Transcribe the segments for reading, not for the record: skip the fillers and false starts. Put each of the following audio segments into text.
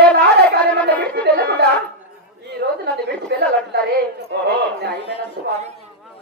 ఏ నాడే కానీ నన్ను విడిచి వెళ్ళకుండా ఈ రోజు నన్ను విడిచి వెళ్ళాలంటున్నారే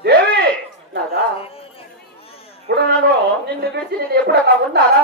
దేవి నాదా ఇప్పుడు నన్ను నిన్ను విడిచి నేను ఎప్పుడన్నా ఉన్నారా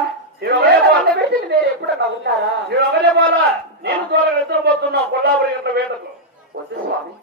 విడిచి మీరు ఎప్పుడన్నా ఉన్నారా నేను ఒకటే పోలా నేను దూరం ఎత్తబోతున్నావు కొల్లాపురి గంట వేటకు వద్దు స్వామి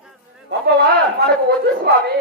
పంపవా మనకు వద్దు స్వామి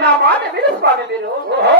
నా మాట విను స్వామి మీరు ఓహో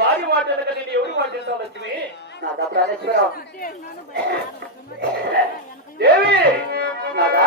భారీ మాట వెనక నేను ఎవరి మాట తింటావు లక్ష్మి నాదా ప్రాణేశ్వరం దేవి నాదా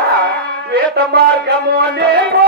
వేట మార్గము అనేమో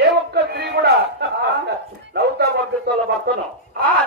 ఏ ఒక్క స్త్రీ కూడా నవ్వుతా పంపిస్తున్న భర్తను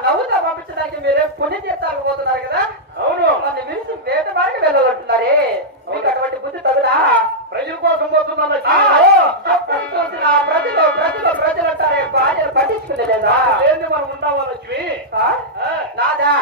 నవ్వుతా పంపించడానికి మీరే పుణ్యతీర్థాలకు పోతున్నారు కదా అవును నన్ను విడిచి వేట మార్గం వెళ్ళాలంటున్నారే మీకు అటువంటి బుద్ధి తగునా ప్రజల కోసం పోతున్నాను ప్రజలు అంటారే భార్యను పట్టించుకునేదా ఏంది మనం ఉంటావా లక్ష్మి నాదా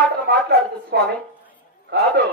మాటలు మాట్లాడుతూ స్వామి కాదు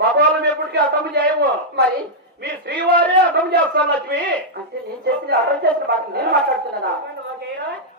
మగవాళ్ళం ఎప్పటికీ అర్థం చేయము మరి మీ శ్రీవారే అర్థం చేస్తాను లక్ష్మి అంటే నేను చేసిన అర్థం చేసిన మాటలు నేను మాట్లాడుతున్నానా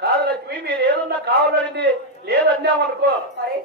కాదు లక్ష్మి మీరు ఏదన్నా కావాలనేది లేదన్నామనుకో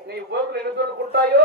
నీ బోకులు ఎన్ని దొరుకుంటాయో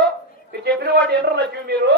మీరు చెప్పిన వాటి ఏంటారు లక్ష్మి మీరు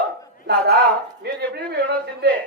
నాదా మీరు చెప్పిన మీరు వినాల్సిందే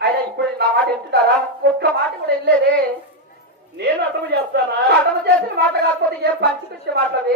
ఆయన ఇప్పుడు నా మాట వింటున్నారా ఒక్క మాట కూడా వెళ్ళలేదే నేను అర్థం చేస్తానా అర్థం చేసిన మాట కాకపోతే ఏం పంచిపించే మాటలవి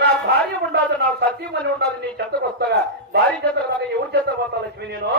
నా భార్య ఉండాలి నా సత్యం అని ఉండాలి నీ చెత్తకు వస్తాగా భార్య చెత్త కాక ఎవరి చెత్త పోతా లక్ష్మి నేను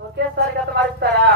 ఒకేసారి గత మారిస్తారా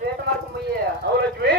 రేట మార్పు అవు లక్ష్మి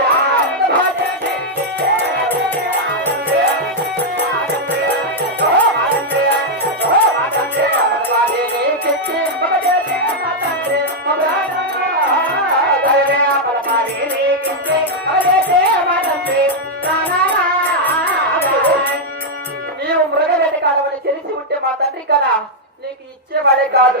నీవు మృగవేట కాలమని తెలిసి ఉంటే మా తండ్రి కదా నీకు ఇచ్చేవాడే కాదు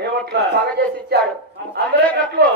ఏమట్లా పగ చేసి ఇచ్చాడు అందరే కట్లు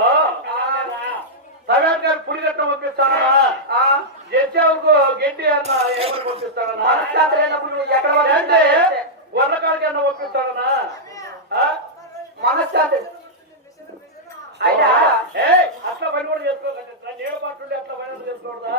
సగం గారు పులి కట్టం ఒకే పంపిస్తానన్నా ఆ జడ్చేవరకు గడ్డి అన్న ఏమని పంపిస్తానన్నా మనశ్శాంతి లేనప్పుడు నువ్వు ఎక్కడ అంటే పంపిస్తే గొర్రెకాడికి అన్న పంపిస్తానన్నా మనశ్శాంతి అయినా అట్లా పని కూడా చేసుకోగలుగుతా నీళ్ళ పట్టుండి అట్లా పని కూడా చేసుకోకూడదా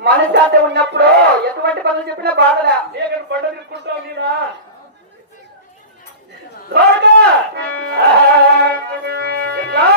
మనశ్శాంతి ఉన్నప్పుడు ఎటువంటి పనులు చెప్పినా బాధలే నీకు పండు తీసుకుంటావు నీరా ఎట్లా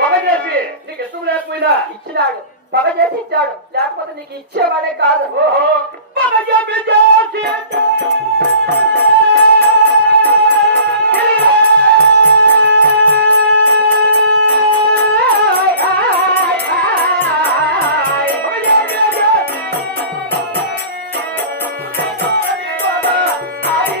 పొగ చేసి నీకు ఇష్టం లేకపోయినా ఇచ్చినాడు పగ చేసి ఇచ్చాడు లేకపోతే నీకు ఇచ్చేవాడే కాదు ఓహో పొగ చేసి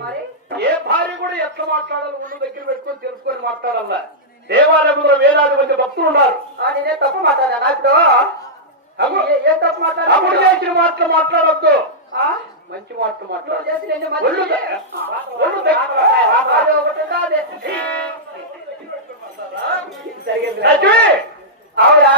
మరి ఏ భార్య కూడా ఎట్లా మాట్లాడాలి ఒళ్ళు దగ్గర పెట్టుకొని తెలుసుకొని మాట్లాడాలా దేవాలయంలో వేలాది మంది భక్తులు ఉన్నారు నేనే తప్పు మాట్లాడా ఇప్పుడు ఏ తప్పు తప్పుడు మాట్లాడా చేసిన మాటలు మాట్లాడొద్దు మంచి మాటలు మాట్లాడు చేసి నేను ఒళ్ళు మంచి ఒళ్ళు దగ్గర అది ఒకటి ఉన్నది. లక్ష్మి! అవునా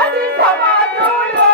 అది సమాజంలో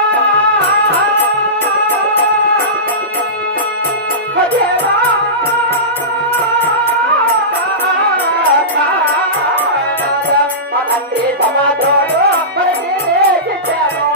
దేవా మనంటే సమాజంలో మనకి చేశాను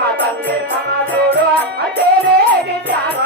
మా తండ్రి సమాజంలో అంటే చేశాను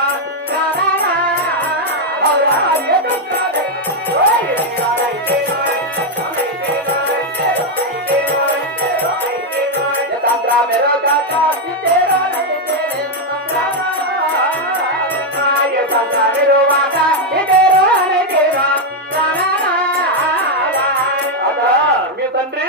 మీ తండ్రి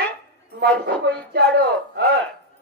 మర్చిపోయి ఇచ్చాడు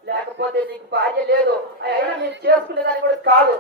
లేకపోతే నీకు భార్య లేదు అయినా నేను చేసుకునేదాన్ని కూడా కాదు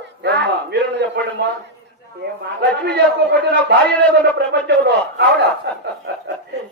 మీరు చెప్పండి అమ్మా లక్ష్మి చేసుకోకపోతే నాకు భార్య లేదన్న ప్రపంచంలో అవునా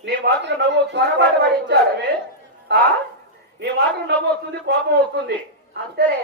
నీ మాటలు నవ్వు పొరపాటు పడి ఇచ్చాడు. ఆ నీ మాటలు నవ్వు వస్తుంది కోపం వస్తుంది అంతేనే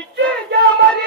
ఇచ్చే మరి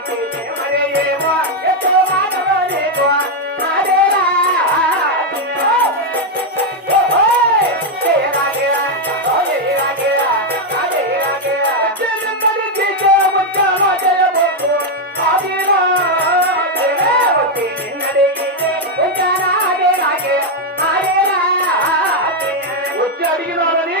వచ్చి అడిగినారని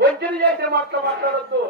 వంచన చేసే మాటలు మాట్లాడొద్దు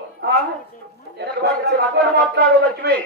మాట్లాడు లక్ష్మి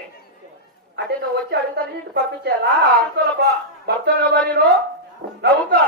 అంటే నువ్వు వచ్చి అడుగుతాను ఇంటి పంపించాలా భర్త కదా నేను నవ్వుతా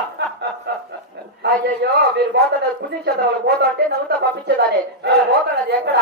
అయ్యయ్యో మీరు పోతున్నది పుణ్యక్షేత్రాలు పోతుంటే నవ్వుతా పంపించేదాన్ని మీరు పోతున్నది ఎక్కడ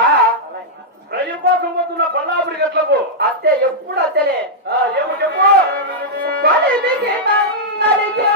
ప్రజల కోసం పోతున్న బల్లాపురి గట్లకు అంతే ఎప్పుడు అంతేనే ఏమో చెప్పు బలిమికి నందరికీ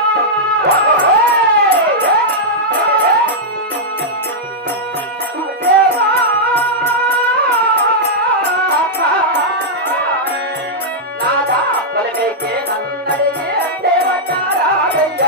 దేవా నాదా బలిమికి నందరికీ దేవతారాధయ్య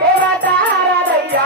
దేవతారాధయ్య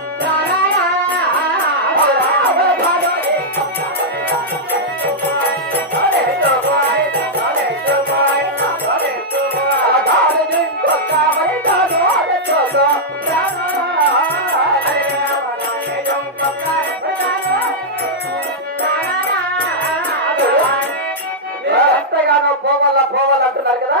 ఎంతగానో పోవాలా అంటున్నారు కదా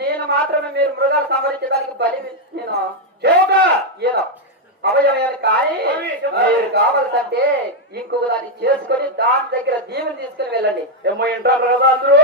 నేను మాత్రమే మీరు మృగాలు సంహరించడానికి బలి నేను చెవుగా ఏదో అవయవాలు కానీ మీరు కావాల్సంటే ఇంకొక దాన్ని చేసుకొని దాని దగ్గర దీవెని తీసుకుని వెళ్ళండి ఏమో వింటారు కదా అందరూ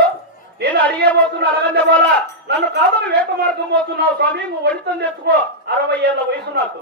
నేను అడిగేపోతున్నా అడగండి వాళ్ళ నన్ను కాదని వేట మార్గం పోతున్నావు స్వామి నువ్వు వడితం తెచ్చుకో 60 ఏళ్ళ వయసు నాకు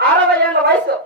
60 ఏళ్ళ వయసు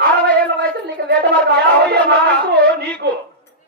60 ఏళ్ళ వయసు నీకు వేట మార్గం 50 ఏళ్ళ వయసు నీకు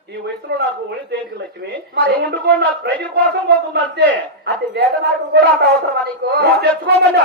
ఈ వయసులో నాకు ఒడి దేనికి లక్ష్మి నువ్వు ఉండుకో నాకు ప్రజల కోసం పోతుంది అంతే అది వేట మార్గం కూడా అంత అవసరమా నీకు నువ్వు తెచ్చుకోమంటే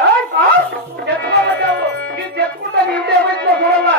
తెచ్చుకోమంటావు నేను తెచ్చుకుంటా నీ ఇంటే వయసులో చూడాలా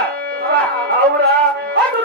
అవురా అటు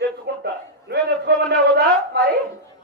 తెచ్చుకుంటా నువ్వే తెచ్చుకోమన్నావు కదా మరి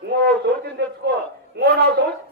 నువ్వు సౌతిని తెచ్చుకో నువ్వు నా సౌతి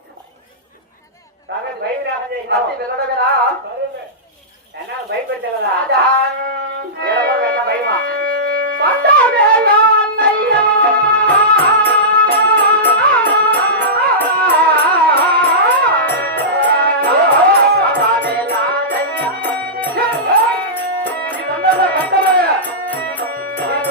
అతి వెళ్ళడమేనా భయపెట్టా కదా భయమా అన్నయ్య